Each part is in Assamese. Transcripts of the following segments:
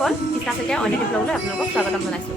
বন্ধুসকল, কৃষ্ণা শইকীয়াৰ অন্য এটা ব্লগলৈ আপোনালোকক স্বাগতম জনাইছোঁ।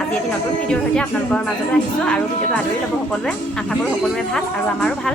আজি এটি নতুন ভিডিঅ'ৰ সৈতে আপোনালোকৰ মাজলৈ আহিছোঁ আৰু ভিডিঅ'টো আদৰি ল'ব সকলোৱে। আশা কৰোঁ সকলোৰে ভাল আৰু আমাৰো ভাল,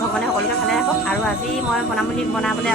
ভগৱানে সকলোকে ভালে ৰাখক। আৰু আজি মই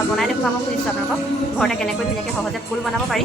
বনাই দেখুৱাব খুজিছোঁ আপোনালোকক ঘৰতে কেনেকৈ ধুনীয়াকৈ সহজে ফুল বনাব পাৰি।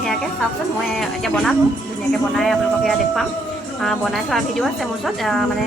সেয়াকৈ চাওকচোন, মই এতিয়া বনালোঁ, ধুনীয়াকৈ বনাই আপোনালোকক এয়া দেখুৱাম। বনাই থোৱা ভিডিঅ' আছে মোৰ ওচৰত, মানে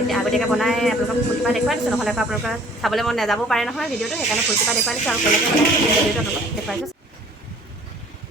এতিয়া আগতীয়াকৈ বনাই আপোনালোকক ফুলপাহ দেখুৱাই দিছোঁ, নহ'লে আকৌ আপোনালোকে চাবলৈ মন নাযাবও পাৰে নহয় ভিডিঅ'টো, সেইকাৰণে ফুলপাহ দেখুৱাই দিছোঁ আৰু কেনেকৈ বনাইছোঁ ভিডিঅ'টো আপোনালোকক দেখুৱাইছোঁ।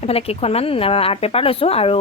এইফালে কেইখনমান আৰ্ট পেপাৰ লৈছোঁ আৰু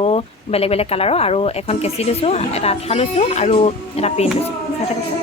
বেলেগ বেলেগ কালাৰৰ, আৰু এখন কেঁচি লৈছোঁ, এটা আঠা লৈছোঁ আৰু এটা পেন লৈছোঁ। চাই থাককচোন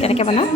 কেনেকৈ বনাওঁ।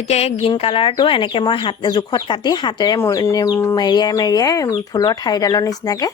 এতিয়া এই গ্ৰীণ কালাৰটো এনেকৈ মই জোখত কাটি হাতেৰে মেৰিয়াই ফুলৰ ঠাৰিডালৰ নিচিনাকৈ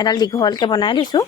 এডাল দীঘলকৈ বনাই লৈছোঁ।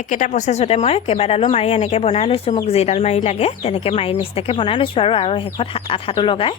একেটা প্ৰচেছতে মই কেইবাডালো মাৰি এনেকৈ বনাই লৈছোঁ। মোক যেইডাল মাৰি লাগে তেনেকৈ মাৰি নিচিনাকৈ বনাই লৈছোঁ আৰু শেষত আঠাটো লগাই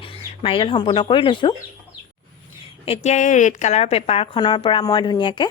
মাৰিডাল সম্পূৰ্ণ কৰি লৈছোঁ। এতিয়া এই ৰেড কালাৰৰ পেপাৰখনৰ পৰা মই ধুনীয়াকৈ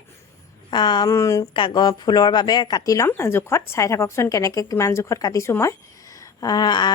ফুলৰ বাবে কাটি ল'ম জোখত। চাই থাককচোন কেনেকৈ কিমান জোখত কাটিছোঁ মই,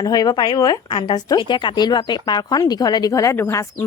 ধৰিব পাৰিবই আন্দাজটো। এতিয়া কাটি লোৱা পেপাৰখন দীঘলে দীঘলে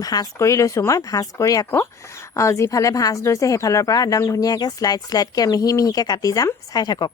ভাঁজ কৰি লৈছোঁ মই। ভাঁজ কৰি আকৌ যিফালে ভাঁজ লৈছে সেইফালৰ পৰা একদম ধুনীয়াকৈ শ্লাইডকৈ মিহি মিহিকৈ কাটি যাম। চাই থাকক।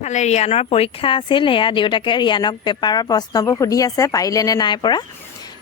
ইফালে ৰিয়ানৰ পৰীক্ষা আছিল, সেয়া দেউতাকে ৰিয়ানক পেপাৰৰ প্ৰশ্নবোৰ সুধি আছে, পাৰিলে নে নাই পৰা।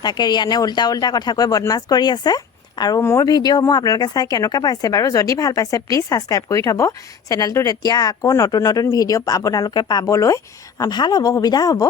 তাকে ৰিয়ানে উল্টা কথা কৈ বদমাছ কৰি আছে। আৰু মোৰ ভিডিঅ'সমূহ আপোনালোকে চাই কেনেকুৱা পাইছে বাৰু? যদি ভাল পাইছে প্লিজ ছাবস্ক্ৰাইব কৰি থ'ব চেনেলটো, তেতিয়া আকৌ নতুন নতুন ভিডিঅ' আপোনালোকে পাবলৈ ভাল হ'ব, সুবিধা হ'ব।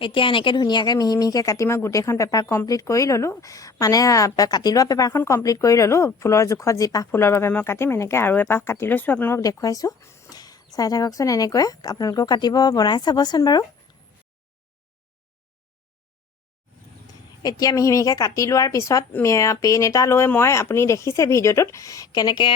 এতিয়া এনেকৈ ধুনীয়াকৈ মিহি মিহিকৈ কাটি মই গোটেইখন পেপাৰ কমপ্লিট কৰি ল'লোঁ, মানে কাটি লোৱা পেপাৰখন কমপ্লিট কৰি ল'লোঁ। ফুলৰ জোখত যি পাহ ফুলৰ বাবে মই কাটিম এনেকৈ আৰু এপাহ কাটি লৈছোঁ, আপোনালোকক দেখুৱাইছোঁ। চাই থাককচোন, এনেকৈ আপোনালোকেও কাটিব, বনাই চাবচোন বাৰু। এতিয়া মিহি মিহিকৈ কাটি লোৱাৰ পিছত পেন এটা লৈ মই, আপুনি দেখিছে ভিডিঅ'টোত কেনেকৈ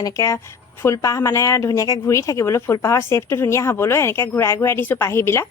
এনেকৈ ফুলপাহ মানে ধুনীয়াকৈ ঘূৰি থাকিবলৈ, ফুলপাহৰ শ্বেপটো ধুনীয়া হ'বলৈ এনেকৈ ঘূৰাই ঘূৰাই দিছোঁ পাহিবিলাক।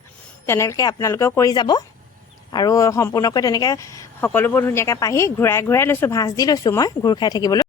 তেনেকৈ আপোনালোকেও কৰি যাব আৰু সম্পূৰ্ণকৈ তেনেকৈ সকলোবোৰ ধুনীয়াকৈ পাহি ঘূৰাই ঘূৰাই লৈছোঁ, ভাঁজ দি লৈছোঁ মই ঘূৰ খাই থাকিবলৈ।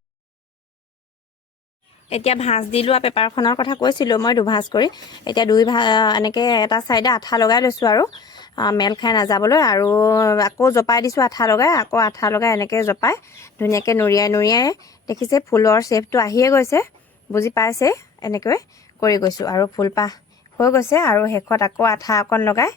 এতিয়া ভাঁজ দি লোৱা পেপাৰখনৰ কথা কৈছিলোঁ মই, দুভাঁজ কৰি। এতিয়া এনেকৈ এটা ছাইডে আঠা লগাই লৈছোঁ আৰু মেল খাই নাযাবলৈ, আৰু আকৌ জপাই দিছোঁ আঠা লগাই, আকৌ আঠা লগাই এনেকৈ জপাই ধুনীয়াকৈ নুৰিয়াই দেখিছে ফুলৰ শ্বেপটো আহিয়ে গৈছে, বুজি পাইছে। এনেকৈ কৰি গৈছোঁ আৰু ফুলপাহ হৈ গৈছে, আৰু শেষত আকৌ আঠা অকণ লগাই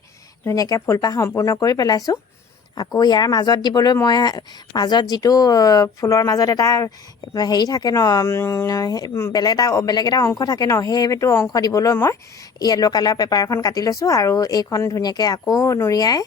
ধুনীয়াকৈ ফুলপাহ সম্পূৰ্ণ কৰি পেলাইছোঁ। আকৌ ইয়াৰ মাজত দিবলৈ মই মাজত যিটো ফুলৰ মাজত এটা হেৰি থাকে ন, বেলেগ এটা অংশ থাকে ন, সেইটো অংশ দিবলৈ মই য়েল্ল' কালাৰ পেপাৰ এখন কাটি লৈছোঁ, আৰু এইখন ধুনীয়াকৈ আকৌ নুৰিয়াই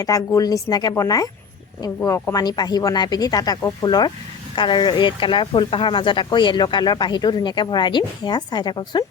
এটা গোল নিচিনাকৈ বনাই অকণমানি পাহি বনাই পিনি তাত আকৌ ফুলৰ ৰেড কালাৰ ফুলপাহৰ মাজত আকৌ য়েল্ল' কালাৰ পাহিটো ধুনীয়াকৈ ভৰাই দিম। সেয়া চাই থাককচোন।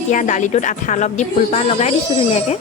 এতিয়া দালিটোত আঠা অলপ দি ফুলপাহ লগাই দিছোঁ ধুনীয়াকৈ।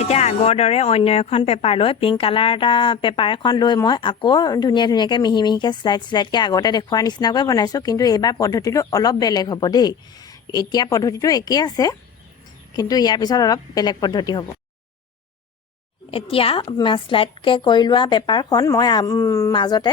এতিয়া আগৰ দৰে অন্য এখন পেপাৰ লৈ, পিংক কালাৰ এটা পেপাৰ এখন লৈ মই আকৌ ধুনীয়াকৈ মিহি মিহিকৈ শ্লাইডকৈ আগতে দেখুওৱাৰ নিচিনাকৈ বনাইছোঁ, কিন্তু এইবাৰ পদ্ধতিটো অলপ বেলেগ হ'ব দেই। এতিয়া পদ্ধতিটো একেই আছে, কিন্তু ইয়াৰ পিছত অলপ বেলেগ পদ্ধতি হ'ব। এতিয়া শ্লাইডকৈ কৰি লোৱা পেপাৰখন মই মাজতে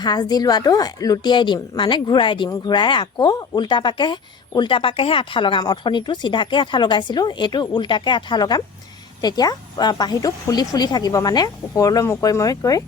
ভাঁজ দি লোৱাটো লুটিয়াই দিম, মানে ঘূৰাই দিম। ঘূৰাই আকৌ উল্টা পাকেহে আঠা লগাম। অথনিটো চিধাকৈ আঠা লগাইছিলোঁ, এইটো উল্টাকৈ আঠা লগাম। তেতিয়া পাহিটো ফুলি ফুলি থাকিব, মানে ওপৰলৈ মুকৰি কৰি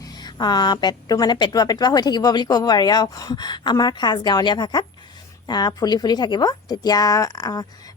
পেটটো মানে পেটুৱা পেটুৱা হৈ থাকিব বুলি ক'ব পাৰি আৰু আমাৰ খাস গাঁৱলীয়া ভাষাত। ফুলি ফুলি থাকিব, তেতিয়া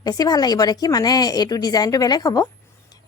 বেছি ভাল লাগিব দেখি, মানে এইটো ডিজাইনটো বেলেগ হ'ব।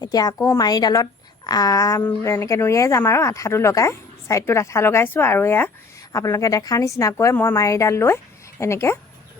এতিয়া আকৌ মাৰিডালত এনেকৈ নুৰিয়াই যাম আৰু আঠাটো লগাই, ছাইডটোত আঠা লগাইছোঁ। আৰু এয়া আপোনালোকে দেখা নিচিনাকৈ মই মাৰিডাল লৈ এনেকৈ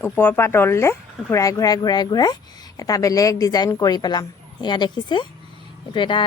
ওপৰৰ পৰা তললৈ ঘূৰাই ঘূৰাই ঘূৰাই ঘূৰাই এটা বেলেগ ডিজাইন কৰি পেলাম। এয়া দেখিছে, এইটো এটা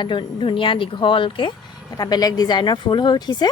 ধুনীয়া দীঘলকৈ এটা বেলেগ ডিজাইনৰ ফুল হৈ উঠিছে।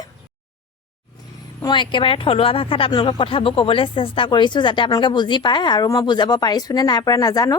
মই একেবাৰে থলুৱা ভাষাত আপোনালোকক কথাবোৰ ক'বলৈ চেষ্টা কৰিছোঁ যাতে আপোনালোকে বুজি পায়, আৰু মই বুজাব পাৰিছোঁ নে নাই পৰা নাজানো।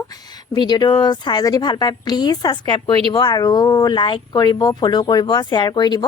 ভিডিঅ'টো চাই যদি ভাল পায় প্লিজ ছাবস্ক্ৰাইব কৰি দিব, আৰু লাইক কৰিব, ফ'ল' কৰিব, শ্বেয়াৰ কৰি দিব।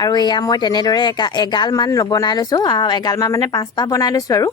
আৰু এয়া মই তেনেদৰে এগালমান বনাই লৈছোঁ, এগালমান মানে 5 পাহ বনাই লৈছোঁ। আৰু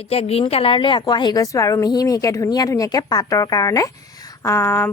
এতিয়া গ্ৰীণ কালাৰলৈ আকৌ আহি গৈছোঁ, আৰু মিহি মিহিকৈ ধুনীয়া ধুনীয়াকৈ পাতৰ কাৰণে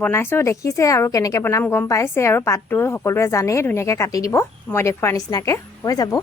বনাইছোঁ। দেখিছে আৰু কেনেকৈ বনাম গম পাইছে, আৰু পাতটো সকলোৱে জানেই, ধুনীয়াকৈ কাটি দিব মই দেখুওৱাৰ নিচিনাকৈ হৈ যাব।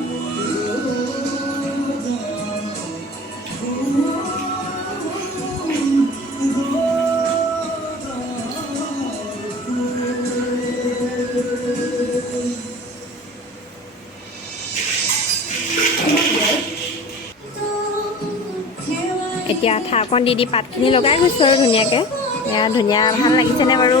এতিয়া আঠা অকণ দি পাতখিনি লগাই গৈছোঁ আৰু ধুনীয়াকৈ। এয়া ধুনীয়া, ভাল লাগিছেনে বাৰু?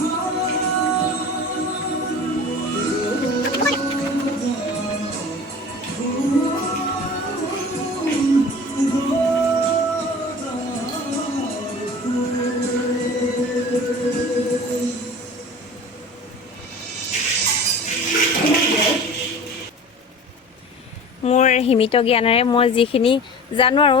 মোৰ সীমিত জ্ঞানেৰে মই যিখিনি জানো আৰু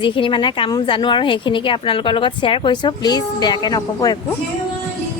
যিখিনি মানে কাম জানো আৰু সেইখিনিকে আপোনালোকৰ লগত শ্বেয়াৰ কৰিছোঁ। প্লিজ বেয়াকৈ নক'ব একো।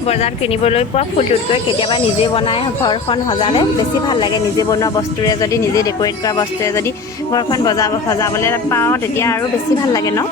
বজাৰত কিনিবলৈ পোৱা ফুলটোতকৈ কেতিয়াবা নিজে বনাই ঘৰখন সজালে বেছি ভাল লাগে। নিজে বনোৱা বস্তুৰে যদি, নিজে ডেক'ৰেট কৰা বস্তুৰে যদি ঘৰখন সজাবলৈ পাওঁ তেতিয়া আৰু বেছি ভাল লাগে ন?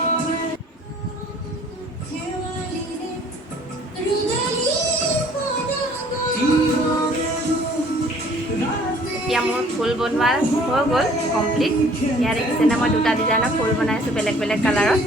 এতিয়া মোৰ ফুল বনোৱা হৈ গ'ল কমপ্লিট। ইয়াত দেখিছেনে মই 2টা ডিজাইনৰ ফুল বনাইছোঁ বেলেগ বেলেগ কালাৰত।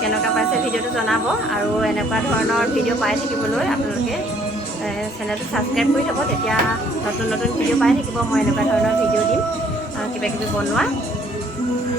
কেনেকুৱা পাইছে ভিডিঅ'টো জনাব, আৰু এনেকুৱা ধৰণৰ ভিডিঅ' পাই থাকিবলৈ আপোনালোকে চেনেলটো ছাবস্ক্ৰাইব কৰি থ'ব, তেতিয়া নতুন নতুন ভিডিঅ' পাই থাকিব। মই এনেকুৱা ধৰণৰ ভিডিঅ' দিম কিবাকিবি বনোৱা।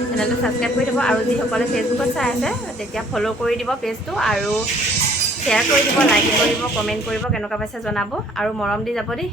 চেনেলটো ছাবস্ক্ৰাইব কৰি থ'ব, আৰু যিসকলে ফেচবুকত চাই আছে তেতিয়া ফ'ল' কৰি দিব পেজটো, আৰু শ্বেয়াৰ কৰি দিব, লাইক কৰিব, কমেণ্ট কৰিব, কেনেকুৱা পাইছে জনাব, আৰু মৰম দি যাব দেই।